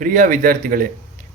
ಪ್ರಿಯ ವಿದ್ಯಾರ್ಥಿಗಳೇ,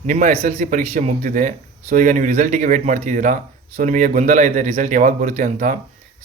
ನಿಮ್ಮ SLC ಪರೀಕ್ಷೆ ಮುಗಿದಿದೆ. ಸೊ ಈಗ ನೀವು ರಿಸಲ್ಟಿಗೆ ವೇಟ್ ಮಾಡ್ತಿದ್ದೀರಾ. ಸೊ ನಿಮಗೆ ಗೊಂದಲ ಇದೆ ರಿಸಲ್ಟ್ ಯಾವಾಗ ಬರುತ್ತೆ ಅಂತ.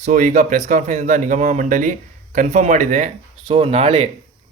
ಸೊ ಈಗ ಪ್ರೆಸ್ ಕಾನ್ಫರೆನ್ಸಿಂದ ನಿಗಮ ಮಂಡಳಿ ಕನ್ಫರ್ಮ್ ಮಾಡಿದೆ. ಸೊ ನಾಳೆ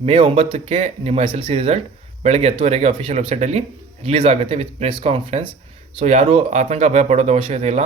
ಮೇ 9ಕ್ಕೆ ನಿಮ್ಮ SLC ರಿಸಲ್ಟ್ ಬೆಳಗ್ಗೆ 10 ಅಫಿಷಿಯಲ್ ವೆಬ್ಸೈಟಲ್ಲಿ ರಿಲೀಸ್ ಆಗುತ್ತೆ ವಿತ್ ಪ್ರೆಸ್ ಕಾನ್ಫರೆನ್ಸ್. ಸೊ ಯಾರೂ ಆತಂಕ ಭಯ ಪಡೋದು ಅವಶ್ಯಕತೆ ಇಲ್ಲ.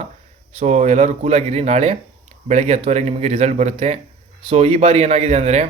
ಸೊ ಎಲ್ಲರೂ ಕೂಲಾಗಿರಿ, ನಾಳೆ ಬೆಳಗ್ಗೆ 10 ನಿಮಗೆ ರಿಸಲ್ಟ್ ಬರುತ್ತೆ. ಸೊ ಈ ಬಾರಿ ಏನಾಗಿದೆ ಅಂದರೆ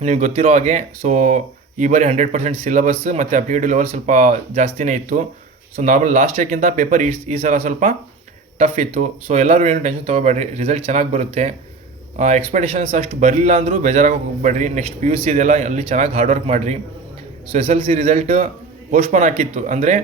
ನಿಮಗೆ ಗೊತ್ತಿರೋ ಹಾಗೆ, ಸೊ ಈ ಬಾರಿ 100% ಸಿಲೆಬಸ್ ಮತ್ತು ಅಪ್ಲಿಕೇಟಿವ್ ಲೆವೆಲ್ ಸ್ವಲ್ಪ ಜಾಸ್ತಿನೇ ಇತ್ತು. ಸೊ ನಾರ್ಮಲ್ ಲಾಸ್ಟ್ ಇಯರ್ಕ್ಕಿಂತ ಪೇಪರ್ ಈ ಸಲ ಸ್ವಲ್ಪ ಟಫ್ ಇತ್ತು. ಸೊ ಎಲ್ಲರೂ ಏನು ಟೆನ್ಷನ್ ತೊಗೋಬೇಡ್ರಿ, ರಿಸಲ್ಟ್ ಚೆನ್ನಾಗಿ ಬರುತ್ತೆ. ಎಕ್ಸ್ಪೆಕ್ಟೇಷನ್ಸ್ ಅಷ್ಟು ಬರಲಿಲ್ಲ ಅಂದರೂ ಬೇಜಾರಾಗೋಕೆ ಹೋಗ್ಬೇಡ್ರಿ. ನೆಕ್ಸ್ಟ್ PUC ಇದೆಲ್ಲ ಅಲ್ಲಿ ಚೆನ್ನಾಗಿ ಹಾರ್ಡ್ ವರ್ಕ್ ಮಾಡಿರಿ. ಸೊ SLC ರಿಸಲ್ಟ್ ಪೋಸ್ಟ್ಪೋನ್ ಆಗಿತ್ತು, ಅಂದರೆ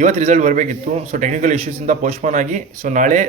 ಇವತ್ತು ರಿಸಲ್ಟ್ ಬರಬೇಕಿತ್ತು. ಸೊ ಟೆಕ್ನಿಕಲ್ ಇಶ್ಯೂಸಿಂದ ಪೋಸ್ಟ್ಪೋನ್ ಆಗಿ ಸೊ ನಾಳೆ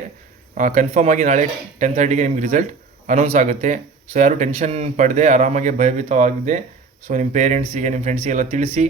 ಕನ್ಫರ್ಮ್ ಆಗಿ ನಾಳೆ 10:30ಗೆ ನಿಮ್ಗೆ ರಿಸಲ್ಟ್ ಅನೌನ್ಸ್ ಆಗುತ್ತೆ. ಸೊ ಯಾರು ಟೆನ್ಷನ್ ಪಡದೆ ಆರಾಮಾಗಿ ಭಯಭೀತವಾಗಿದೆ ಸೊ ನಿಮ್ಮ ಪೇರೆಂಟ್ಸಿಗೆ ನಿಮ್ಮ ಫ್ರೆಂಡ್ಸಿಗೆಲ್ಲ ತಿಳಿಸಿ.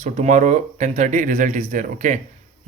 So tomorrow 10:30 result is there. Okay,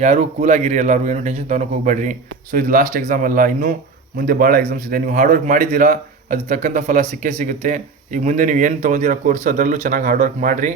ಯಾರು ಕೂಲಾಗಿರಿ, ಎಲ್ಲರೂ ಏನು ಟೆನ್ಷನ್ ತೊಗೊಳಕ್ಕೆ ಹೋಗ್ಬೇಡ್ರಿ. ಸೊ ಇದು ಲಾಸ್ಟ್ ಎಕ್ಸಾಮ್ ಅಲ್ಲ, ಇನ್ನೂ ಮುಂದೆ ಭಾಳ ಎಕ್ಸಾಮ್ಸ್ ಇದೆ. ನೀವು ಹಾರ್ಡ್ ವರ್ಕ್ ಮಾಡಿದ್ದೀರಾ, ಅದು ತಕ್ಕಂಥ ಫಲ ಸಿಕ್ಕೇ ಸಿಗುತ್ತೆ. ಈಗ ಮುಂದೆ ನೀವು ಏನು ತೊಗೊತೀರೋ ಕೋರ್ಸ್ ಅದರಲ್ಲೂ ಚೆನ್ನಾಗಿ ಹಾರ್ಡ್ ವರ್ಕ್ ಮಾಡಿರಿ,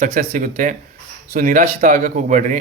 ಸಕ್ಸಸ್ ಸಿಗುತ್ತೆ. ಸೊ ನಿರಾಶಿತ ಆಗಕ್ಕೆ ಹೋಗ್ಬೇಡ್ರಿ.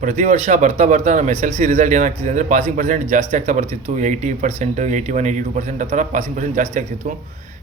ಪ್ರತಿ ವರ್ಷ ಬರ್ತಾ ಬರ್ತಾ ನಮ್ಮ SLC ರಿಸಲ್ಟ್ ಏನಾಗ್ತಿದೆ ಅಂದರೆ ಪಾಸಿಂಗ್ ಪರ್ಸೆಂಟ್ ಜಾಸ್ತಿ ಆಗ್ತಾ ಬರ್ತಿತ್ತು. 80%, 81, 82% ಆ ಥರ ಪಾಸಿಂಗ್ ಪರ್ಸೆಂಟ್ ಜಾಸ್ತಿ ಆಗ್ತಿತ್ತು.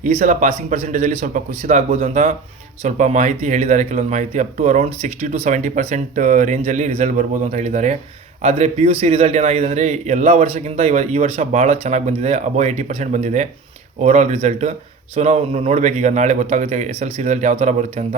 ಈ ಸಲ ಪಾಸಿಂಗ್ ಪರ್ಸೆಂಟೇಜಲ್ಲಿ ಸ್ವಲ್ಪ ಕುಸಿತ ಆಗ್ಬೋದು ಅಂತ ಸ್ವಲ್ಪ ಮಾಹಿತಿ ಹೇಳಿದ್ದಾರೆ. ಕೆಲವೊಂದು ಮಾಹಿತಿ ಅಪ್ ಟು ಅರೌಂಡ್ 60 to 70% ರೇಂಜಲ್ಲಿ ರಿಸಲ್ಟ್ ಬರ್ಬೋದು ಅಂತ ಹೇಳಿದ್ದಾರೆ. ಆದರೆ PUC ರಿಸಲ್ಟ್ ಏನಾಗಿದೆ ಅಂದರೆ ಎಲ್ಲ ವರ್ಷಕ್ಕಿಂತ ಈ ವರ್ಷ ಭಾಳ ಚೆನ್ನಾಗಿ ಬಂದಿದೆ, ಅಬೌವ್ 80% ಬಂದಿದೆ ಓವರಾಲ್ ರಿಸಲ್ಟ್. ಸೊ ನಾವು ನೋಡಬೇಕೀಗ, ನಾಳೆ ಗೊತ್ತಾಗುತ್ತೆ SLC ರಿಸಲ್ಟ್ ಯಾವ ಥರ ಬರುತ್ತೆ ಅಂತ.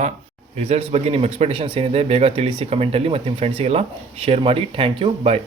ರಿಸಲ್ಟ್ಸ್ ಬಗ್ಗೆ ನಿಮ್ಮ ಎಕ್ಸ್ಪೆಕ್ಟೇಷನ್ಸ್ ಏನಿದೆ ಬೇಗ ತಿಳಿಸಿ ಕಮೆಂಟಲ್ಲಿ, ಮತ್ತು ನಿಮ್ಮ ಫ್ರೆಂಡ್ಸಿಗೆಲ್ಲ ಶೇರ್ ಮಾಡಿ. Thank you, bye.